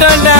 மாட்டோண்டா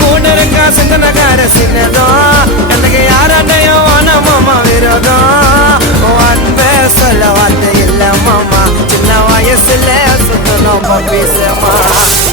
கூட இருக்கா சிந்தனக்கார சின்னதும் எனக்கு யாரையும் ஆனா மாமா விரோதம் அன்பே சொல்ல வார்த்தை இல்ல மாமா சின்ன வயசுல சுத்தணும் பேசுமா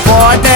போட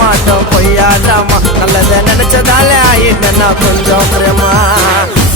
மாட்டோம் பொய்யாடாமா நல்லத நினைச்சதால ஆயிட்டா கொஞ்சம் பிரேமா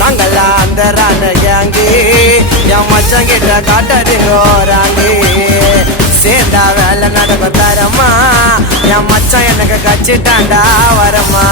நாங்களா அந்த ராண கேங்கு என் மச்சம் கிட்ட காட்டாதீங்க ராங்கு சேர்ந்தா வேலை நடக்கும் தரமா என் மச்சான் எனக்கு கச்சிட்டாண்டா வரமா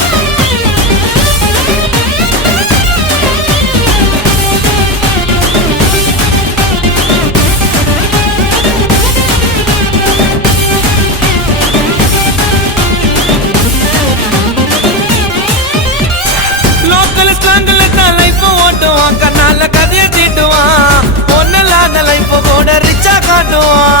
கதையை தீட்டுவான் ஒன்னு இல்லாத லைஃப் கூட ரிச்சா காட்டுவான்